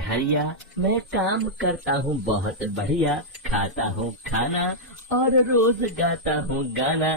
हरिया, मैं काम करता हूँ बहुत बढ़िया, खाता हूँ खाना और रोज गाता हूँ गाना।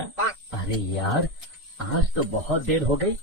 अरे यार, आज तो बहुत देर हो गई।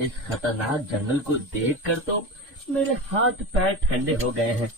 इस खतरनाक जंगल को देखकर तो मेरे हाथ पैर ठंडे हो गए हैं।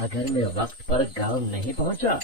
अगर मैं वक्त पर गांव नहीं पहुंचा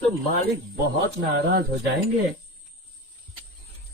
तो मालिक बहुत नाराज हो जाएंगे।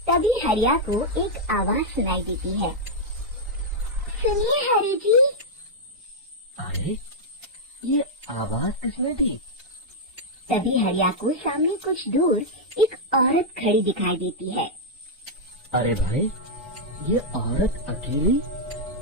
तभी हरिया को एक आवाज सुनाई देती है। सुनिए हरि जी। अरे, ये आवाज किसने दी? तभी हरिया को सामने कुछ दूर एक औरत खड़ी दिखाई देती है। अरे भाई, ये औरत अकेली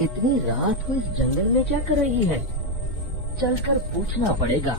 इतनी रात को इस जंगल में क्या कर रही है? चलकर पूछना पड़ेगा।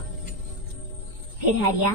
फिर हरिया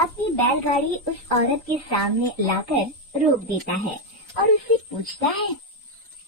अपनी बैलगाड़ी उस औरत के सामने लाकर रोक देता है और उससे पूछता है।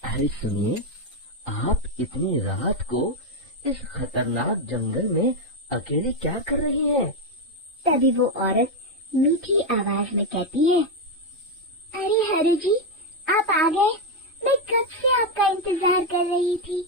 अरे सुनिए, आप इतनी रात को इस खतरनाक जंगल में अकेले क्या कर रही हैं? तभी वो औरत मीठी आवाज में कहती है। अरे हरि जी, आप आ गए। मैं कब से आपका इंतजार कर रही थी।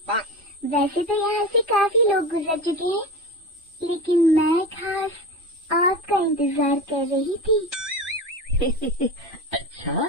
वैसे तो यहाँ से काफी लोग गुजर चुके हैं, लेकिन मैं खास आपका इंतजार कर रही थी। अच्छा,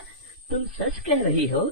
तुम सच कह रही हो?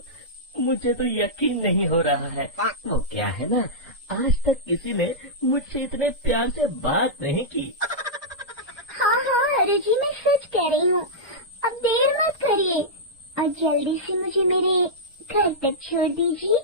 मुझे तो यकीन नहीं हो रहा है। वो क्या है ना, आज तक किसी ने मुझसे इतने प्यार से बात नहीं की। हाँ हाँ हरि जी, मैं सच कह रही हूँ। अब देर मत करिए और जल्दी से मुझे मेरे घर तक छोड़ दीजिए।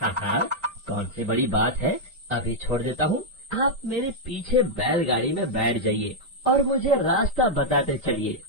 हाँ हाँ, कौन सी बड़ी बात है, अभी छोड़ देता हूँ। आप मेरे पीछे बैलगाड़ी में बैठ जाइए और मुझे रास्ता बताते चलिए।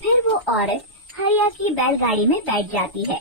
फिर वो औरत हरिया की बैलगाड़ी में बैठ जाती है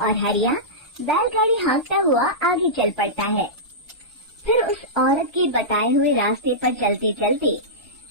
और हरिया बैलगाड़ी हाँकता हुआ आगे चल पड़ता है। फिर उस औरत के बताए हुए रास्ते पर चलते चलते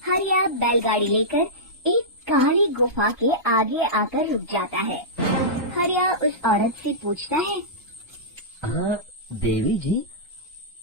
हरिया बैलगाड़ी लेकर एक काली गुफा के आगे आकर रुक जाता है। हरिया उस औरत से पूछता है। देवी जी,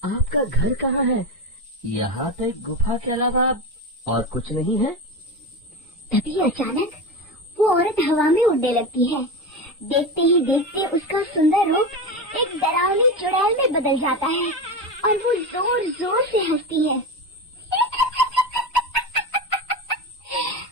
आपका घर कहाँ है? यहाँ तो एक गुफा के अलावा और कुछ नहीं है। तभी अचानक वो औरत हवा में उड़ने लगती है। देखते ही देखते उसका सुंदर रूप एक डरावनी चुड़ैल में बदल जाता है और वो जोर जोर से हंसती है।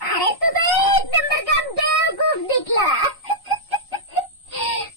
अरे तो एक नंबर का बेवकूफ निकला।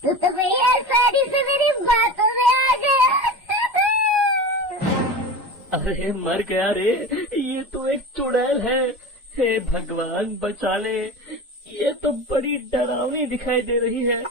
तो मेरी आसानी से मेरी बातों में आ गया। अरे मर गया रे, ये तो एक चुड़ैल है। हे भगवान बचा ले, ये तो बड़ी डरावनी दिखाई दे रही है।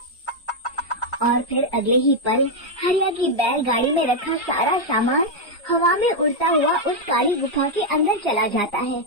और फिर अगले ही पल हरिया की बैलगाड़ी में रखा सारा सामान हवा में उड़ता हुआ उस काली गुफा के अंदर चला जाता है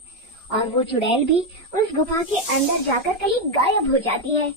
और वो चुड़ैल भी उस गुफा के अंदर जाकर कहीं गायब हो जाती है।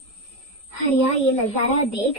हरिया ये नजारा देख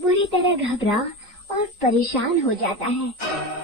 बुरी तरह घबरा और परेशान हो जाता है।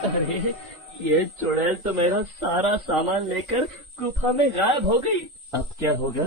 अरे, ये चुड़ैल तो मेरा सारा सामान लेकर गुफा में गायब हो गई। अब क्या होगा?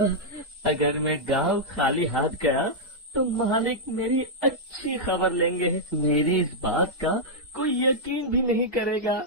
अगर मैं गांव खाली हाथ गया तो मालिक मेरी अच्छी खबर लेंगे। मेरी इस बात का कोई यकीन भी नहीं करेगा।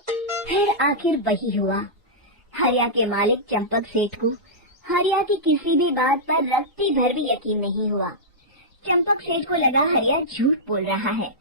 फिर आखिर वही हुआ। हरिया के मालिक चंपक सेठ को हरिया की किसी भी बात पर रत्ती भर भी यकीन नहीं हुआ। चंपक सेठ को लगा हरिया झूठ बोल रहा है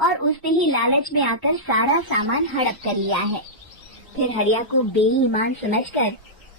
और उसने ही लालच में आकर सारा सामान हड़प कर लिया है। फिर हरिया को बेईमान समझकर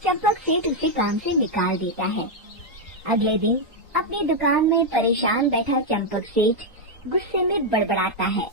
चंपक सेठ उसे काम से निकाल देता है। अगले दिन अपनी दुकान में परेशान बैठा चंपक सेठ गुस्से में बड़बड़ाता है।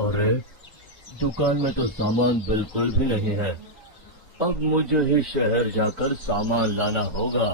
अरे, दुकान में तो सामान बिल्कुल भी नहीं है। अब मुझे ही शहर जाकर सामान लाना होगा।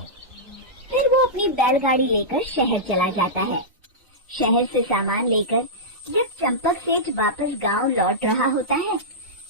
फिर वो अपनी बैलगाड़ी लेकर शहर चला जाता है। शहर से सामान लेकर जब चंपक सेठ वापस गांव लौट रहा होता है,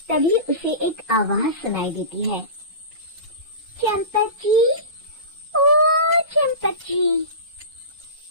तभी उसे एक आवाज सुनाई देती है। चंपक जी, ओ चंपक जी।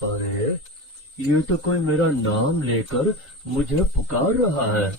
अरे, ये तो कोई मेरा नाम लेकर मुझे पुकार रहा है।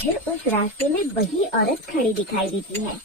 फिर उस रास्ते में वही औरत खड़ी दिखाई देती है।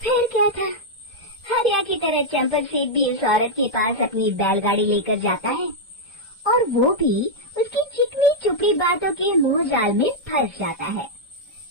फिर क्या था, हरिया की तरह चंपक सेठ भी उस औरत के पास अपनी बैलगाड़ी लेकर जाता है और वो भी उसकी चिकनी चुपड़ी बातों के मुंह जाल में फंस जाता है।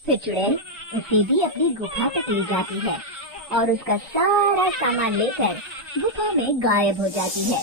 फिर चुड़ैल उसे भी अपनी गुफा तक ले जाती है और उसका सारा सामान लेकर गुफा में गायब हो जाती है।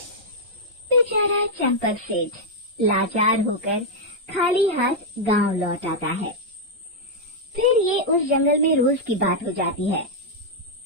बेचारा चंपक सेठ लाचार होकर खाली हाथ गांव लौट आता है। फिर ये उस जंगल में रोज की बात हो जाती है।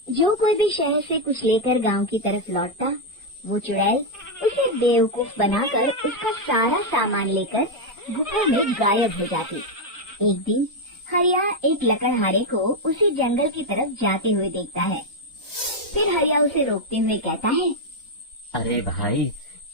जो कोई भी शहर से कुछ लेकर गांव की तरफ लौटता, वो चुड़ैल उसे बेवकूफ बनाकर उसका सारा सामान लेकर गुफा में गायब हो जाती। एक दिन हरिया एक लकड़हारे को उसी जंगल की तरफ जाते हुए देखता है। फिर हरिया उसे रोकते हुए कहता है, अरे भाई,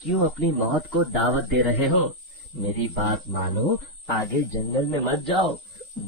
क्यों अपनी मौत को दावत दे रहे हो? मेरी बात मानो, आगे जंगल में मत जाओ,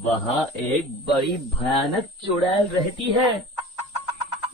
वहाँ एक बड़ी भयानक चुड़ैल रहती है।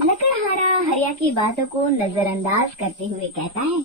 लकड़हारा हरिया की बातों को नजरअंदाज करते हुए कहता है,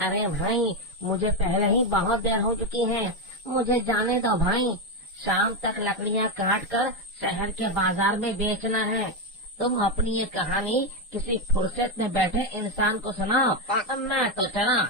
अरे भाई, मुझे पहले ही बहुत देर हो चुकी है, मुझे जाने दो भाई। शाम तक लकड़ियाँ काट कर शहर के बाजार में बेचना है। तुम अपनी ये कहानी किसी फुर्सत में बैठे इंसान को सुनाओ, मैं तो चला।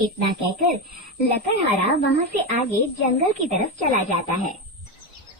इतना कहकर लकड़हारा वहाँ से आगे जंगल की तरफ चला जाता है।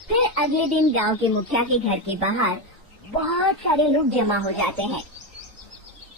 फिर अगले दिन गांव के मुखिया के घर के बाहर बहुत सारे लोग जमा हो जाते हैं।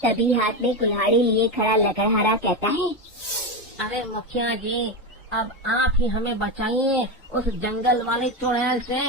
तभी हाथ में कुल्हाड़ी लिए खड़ा लकड़हारा कहता है, अरे मुखिया जी, अब आप ही हमें बचाइए उस जंगल वाले चुड़ैल से।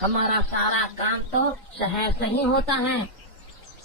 हमारा सारा काम तो शहर से ही होता है।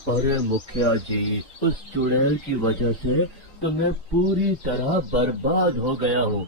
अरे मुखिया जी, उस चुड़ैल की वजह से तो मैं पूरी तरह बर्बाद हो गया हूँ।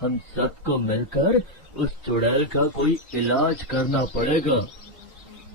हम सबको मिलकर उस चुड़ैल का कोई इलाज करना पड़ेगा।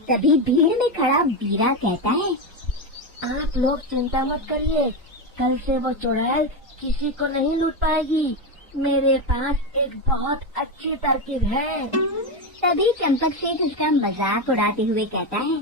तभी भीड़ में खड़ा बीरा कहता है, आप लोग चिंता मत करिए, कल से वो चुड़ैल किसी को नहीं लूट पाएगी। मेरे पास एक बहुत अच्छी तरकीब है। तभी चंपक सेठ उसका मजाक उड़ाते हुए कहता है,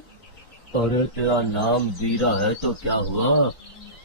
अरे तेरा नाम वीरा है तो क्या हुआ?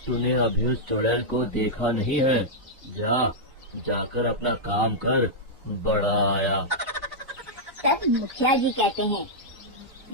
तूने अभी उस चुड़ैल को देखा नहीं है? जाकर अपना काम कर, बड़ा आया। तब मुखिया जी कहते हैं,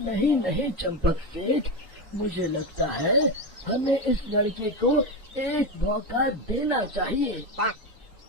नहीं नहीं चंपक सेठ, मुझे लगता है हमें इस लड़के को एक मौका देना चाहिए।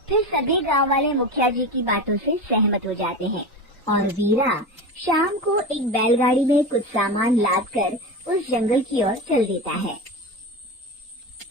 फिर सभी गांव वाले मुखिया जी की बातों से सहमत हो जाते हैं और वीरा शाम को एक बैलगाड़ी में कुछ सामान लादकर उस जंगल की ओर चल देता है।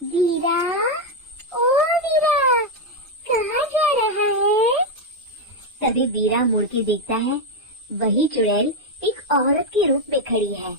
वीरा, ओ वीरा, कहाँ जा रहा है? तभी वीरा मुड़ के देखता है, वही चुड़ैल एक औरत के रूप में खड़ी है।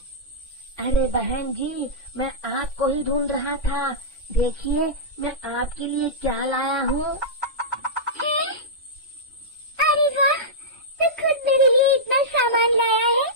अरे बहन जी, मैं आपको ही ढूंढ रहा था। देखिए, मैं आपके लिए क्या लाया हूँ। अरे वाह, तो खुद मेरे लिए इतना सामान लाया है।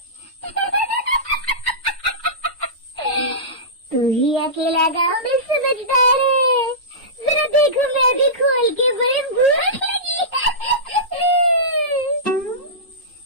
तू ही अकेला गाँव में समझदार है। जरा देखो, मैं भी खोल के बड़ी भूख लगी है।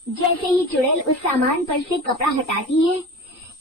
जैसे ही चुड़ैल उस सामान पर से कपड़ा हटाती है,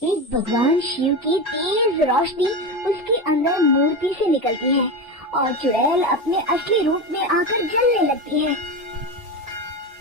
एक भगवान शिव की तेज रोशनी उसके अंदर मूर्ति से निकलती है और चुड़ैल अपने असली रूप में आकर जलने लगती है।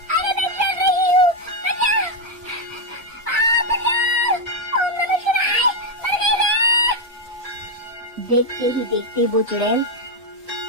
अरे मैं जल रही हूँ, बचाओ! बचाओ! ओम नमः शिवाय, मर गई मैं! देखते ही देखते वो चुड़ैल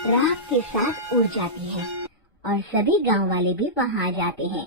राख के साथ उड़ जाती है और सभी गांव वाले भी वहां आ जाते हैं।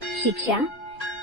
शिक्षा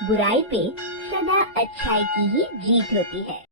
बुराई पे सदा अच्छाई की ही जीत होती है।